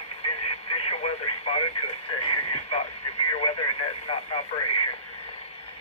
official weather spotter to assist should you spot severe weather and net is not in operation.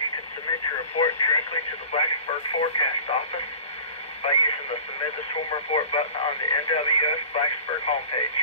You can submit your report directly to the Blacksburg Forecast Office by using the Submit the Storm Report button on the NWS Blacksburg homepage.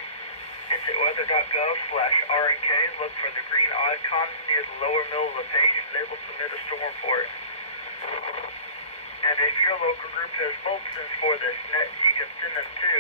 Visit weather.gov/RNK, look for the green icon near the lower middle of the page labeled Submit a Storm Report. And if your local group has bulletins for this net, you can send them to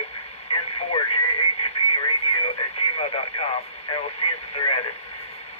N4JHPradio@gmail.com and we'll see that they're added.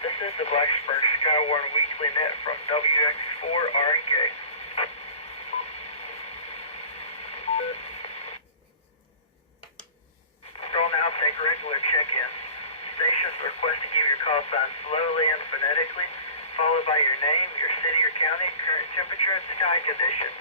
This is the Blacksburg Skywarn Weekly Net from WX4RNK. We'll now take regular check-ins. Stations request to give your call sign slowly and phonetically, followed by your name, your city or county, current temperature, and sky conditions.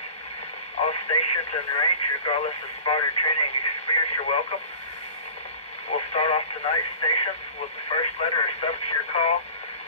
All stations in range, regardless of spot or training experience, are welcome. We'll start off tonight's stations with the first letter or sub to your call,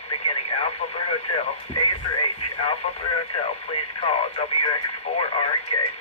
beginning Alpha for Hotel, A through H. Alpha for Hotel, please call WX4RNK.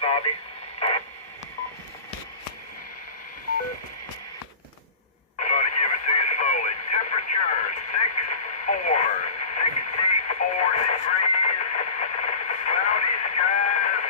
Bobby. I'm going to give it to you slowly. Temperature 64 degrees, cloudy skies,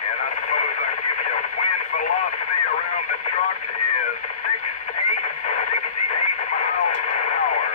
and I suppose I'll give you wind velocity around the truck is 68 miles per hour.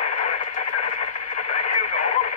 Thank you, Golden.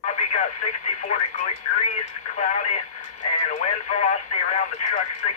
Bobby got 64 degrees, cloudy, and wind velocity around the truck 68.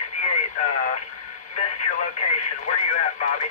Missed your location. Where are you at, Bobby?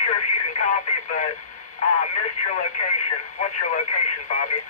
Sure if you can copy, but missed your location. What's your location, Bobby?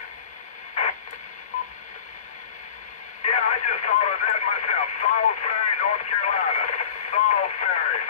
Yeah, I just thought of that myself. Salisbury, North Carolina. Salisbury.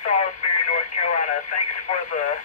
Salisbury, North Carolina. Thanks for the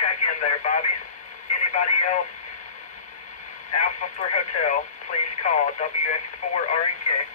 check-in there, Bobby. Anybody else? Alpha for Hotel, please call WX4RNK.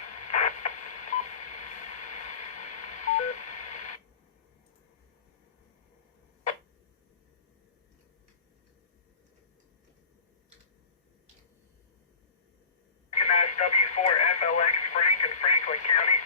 Recognize W4FLX Frank in Franklin County.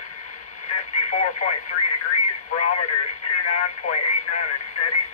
54.3 degrees, barometer is 29.89 and steady.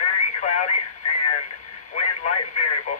Very cloudy and wind light and variable.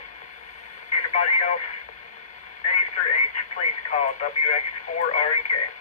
Anybody else? A through H, please call WX4RNK.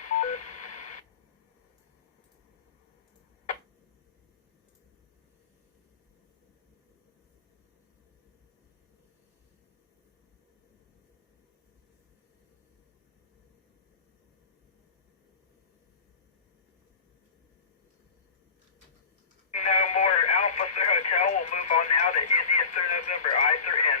No more Alpha through Hotel. We'll move on now to India through November, I through N.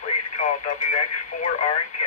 Please call WX4RNK.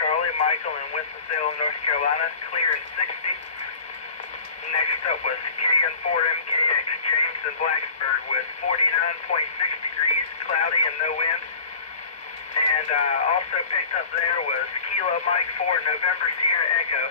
Charlie, Michael in Winston-Salem, North Carolina, clear in 60. Next up was KN4MKX, James in Blacksburg with 49.6 degrees, cloudy and no wind. And also picked up there was Kilo Mike 4, November Sierra Echo,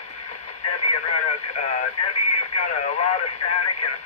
Debbie in Roanoke. Debbie, you've got a lot of static and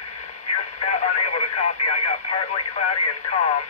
just about unable to copy. I got partly cloudy and calm.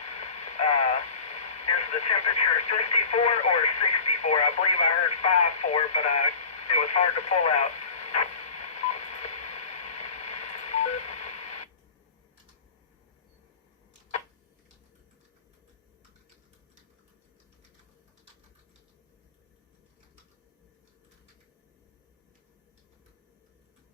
Is the temperature 54 or 64? I believe I heard 54, but it was hard to pull out.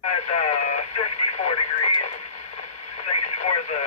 At 54 degrees. Thanks for the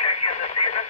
check-in this evening.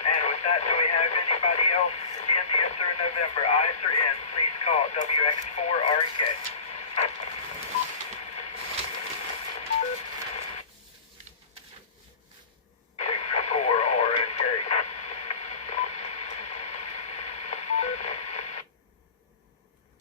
And with that, do we have anybody else India through November? Eyes are in. Please call WX4RK. X4RNK.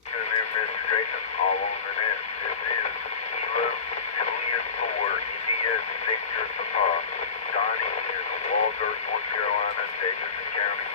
Investigation all on the net. This is Kilo Juliet 4, India, Victor Papa, Donnie in Walgert, North Carolina, Davidson County.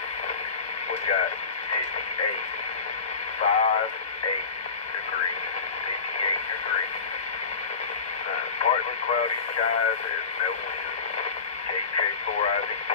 We got 58 degrees, 58 degrees. Partly cloudy skies and no wind. KJ4IVP.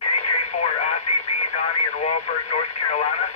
KJ4IVP, Donnie in Walberg, North Carolina.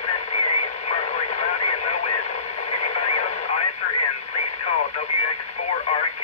58, partly cloudy and no wind. Anybody else eyes are in, please call WX4RK.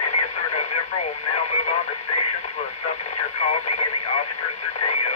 India through November will now move on to stations with a substitute call beginning Oscar through Tango.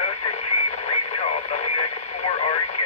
OCG, please call WX4RK.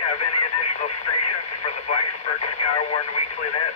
Have any additional stations for the Blacksburg Skywarn Weekly Net?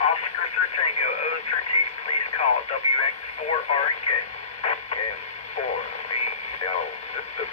Oscar through Tango, O through T, please call WX4RK. N4VL system.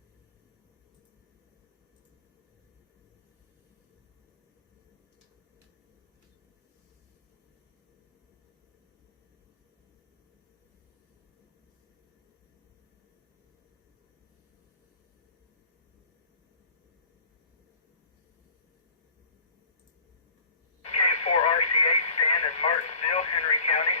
K4RCA stand in Martinsville, Henry County,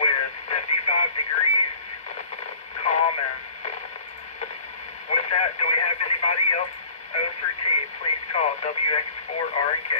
with 55 degrees, calm, and with that, do we have anybody else? O through T, please call WX4RK.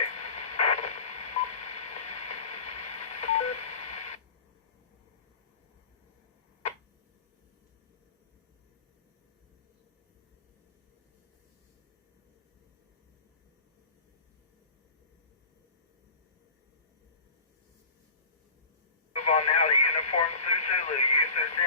Move on now to uniform through Zulu, U through Z.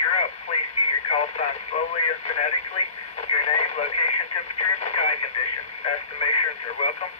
You're up. Please give your call sign slowly and phonetically. Your name, location, temperature, and sky conditions. Estimations are welcome.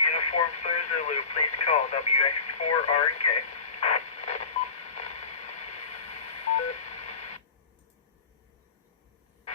Uniform through Zulu, please call WX4RK.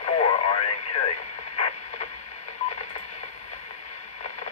4RNK.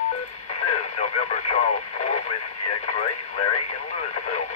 This is November Charles 4 Whiskey X-Ray, Larry in Louisville.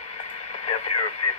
Temperature 56,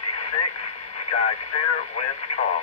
sky clear, winds calm.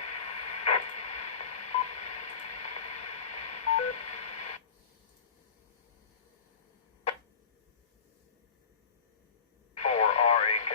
4RNK.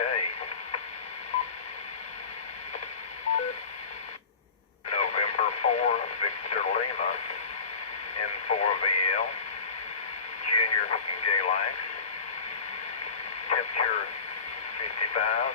N4VL, Junior Galax, temperature 55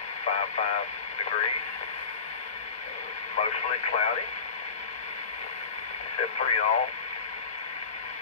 degrees, mostly cloudy, set 3 all,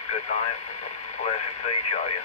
good night, blessed to each of you.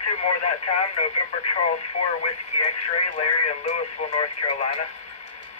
Two more that time, November Charles 4 Whiskey X-Ray, Larry in Louisville, North Carolina,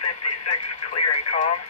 56 clear and calm,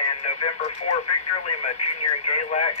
and November 4 Victor Lima Junior Galax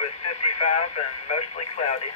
with 55 and mostly cloudy.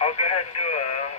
I'll go ahead and do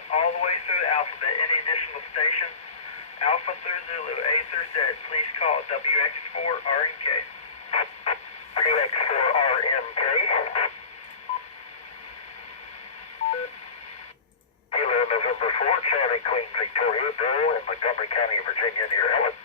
all the way through the alphabet. Any additional stations, Alpha through Zulu, A through Z, please call WX4RNK. WX4RNK. Kilo November 4, Charlie Queen Victoria, Bill in Montgomery County, Virginia, near Ellen.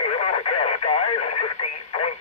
We have overcast skies, 50.5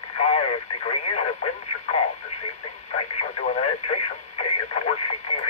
degrees, and winds are calm this evening. Thanks for doing that, Jason. KN4CQV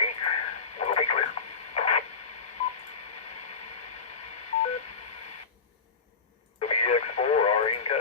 will be clear. WX4RNK.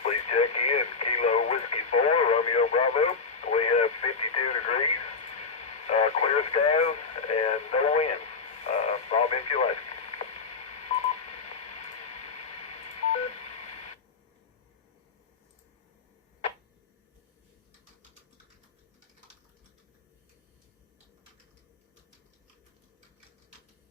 Please check in, Kilo Whiskey 4, Romeo Bravo. We have 52 degrees. Clear skies and no wind. Bob in Pulaski.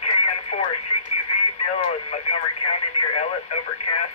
KN4 CQV, Bill in Montgomery County near Ellett, overcast,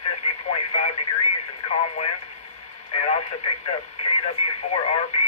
50.5 degrees and calm winds, and also picked up KW4RP,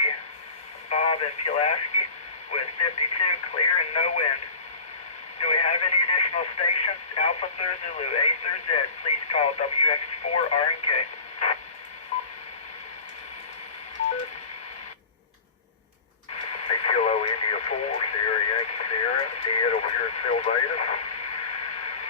Bob in Pulaski with 52 clear and no wind. Do we have any additional stations? Alpha through Zulu, A through Z, please call WX4RNK. Kilo India 4, Sierra Yankee Sierra, dead over here at Sylvatus.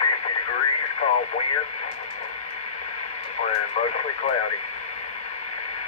50 degrees, calm winds, and mostly cloudy.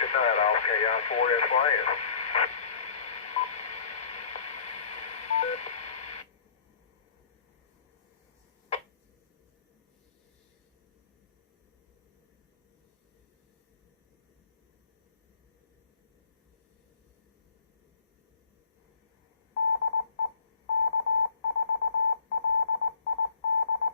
Good night, all KI4SYS.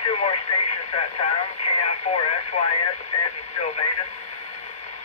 Two more stations that time, KI4SYS, Ed in Sylvatus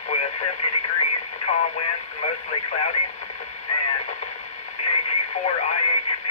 with 50 degrees, calm winds, mostly cloudy, and KG4IHP,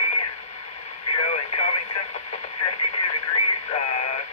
Joe in Covington, 52 degrees, I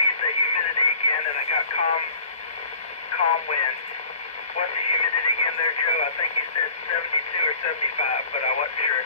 need the humidity again, and I got calm winds. What's the humidity again there, Joe? I think you said 72 or 75, but I wasn't sure.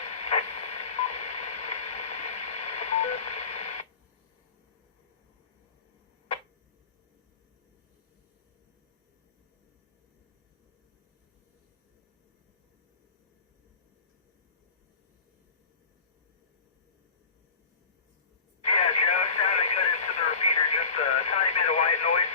Yeah, Joe, sounding good into the repeater, just a tiny bit of white noise.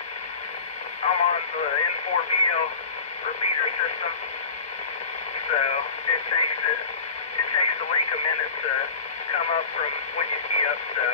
I'm on the N4VL repeater system, so it takes the link a minute to come up from when you key up, so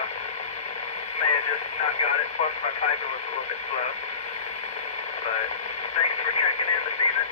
may have just not got it, plus my typing was a little bit slow. But thanks for checking in this evening.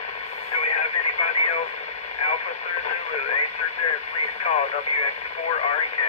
Do we have anybody else? Alpha through Zulu, A through Z, please call WX4RNK.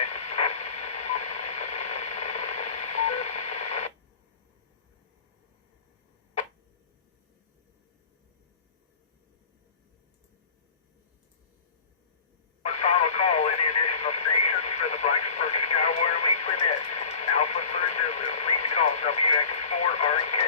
One final call, any additional stations for the Blacksburg Skywarn Weekly Net? Alpha through Zulu, please call WX4RNK.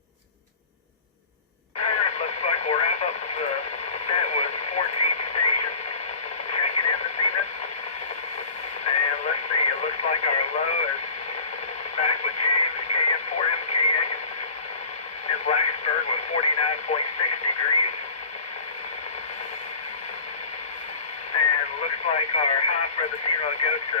like our high for the scene will go to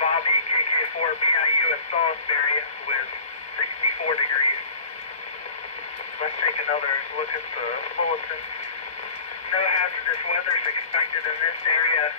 Bobby, KK4 BIU in Salisbury with 64 degrees. Let's take another look at the bulletin. No hazardous weather is expected in this area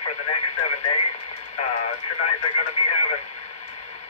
for the next 7 days. Tonight they're going to be having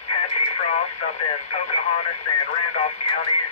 patchy frost up in Pocahontas and Randolph counties.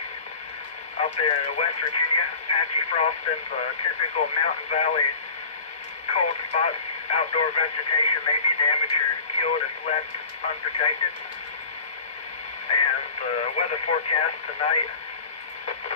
Up in West Virginia, patchy frost in the typical mountain valley cold spots. Outdoor vegetation may be damaged or killed if left unprotected. And the weather forecast tonight,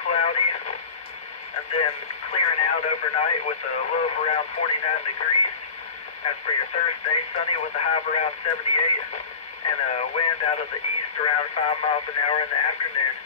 cloudy, and then clearing out overnight with a low of around 49 degrees. As for your Thursday, sunny with a high of around 78, and a wind out of the east around 5 miles an hour in the afternoon.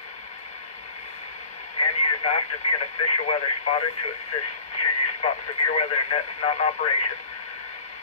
And you do not have to be an official weather spotter to assist should you spot severe weather and that's not in operation.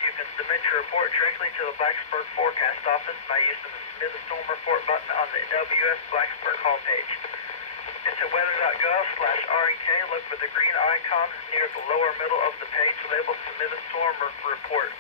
You can submit your report directly to the Blacksburg Forecast Office by using the Submit a Storm Report button on the WS Blacksburg homepage. It's at weather.gov/RNK. Look for the green icon near the lower middle of the page labeled Submit a Storm Report.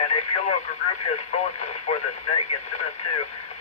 And if your local group has bulletins for this net, you can send them to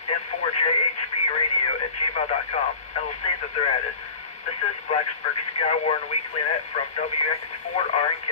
N4JHPradio@gmail.com and we'll see that they're added. This is Blacksburg Skywarn Weekly Net from WX4RNK.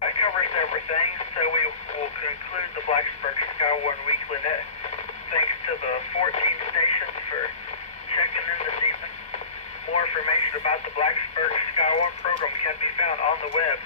That covers everything, so we will conclude the Blacksburg Skywarn Weekly Net. Thanks to the 14 stations for checking in this evening. More information about the Blacksburg Skywarn program can be found on the web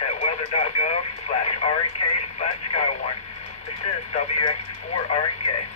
at weather.gov/RNK/Skywarn. This is WX4RNK.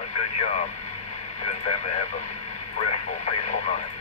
Good job. You and family have a restful, peaceful night.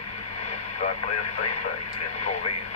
God bless, stay safe. N4VL.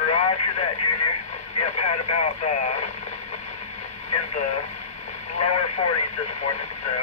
Roger that, Junior. Yep, had about in the lower 40s this morning, so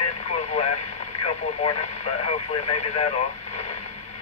been cool the last couple of mornings, but hopefully maybe that'll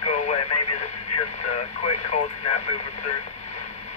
go away. Maybe this is just a quick cold snap moving through.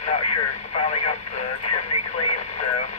Not sure. Finally got the chimney clean, so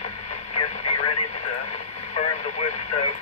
guess be ready to burn the wood stove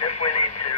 if we need to,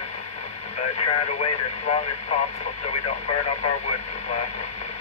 but trying to wait as long as possible so we don't burn up our wood supply.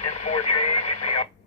N4JHP.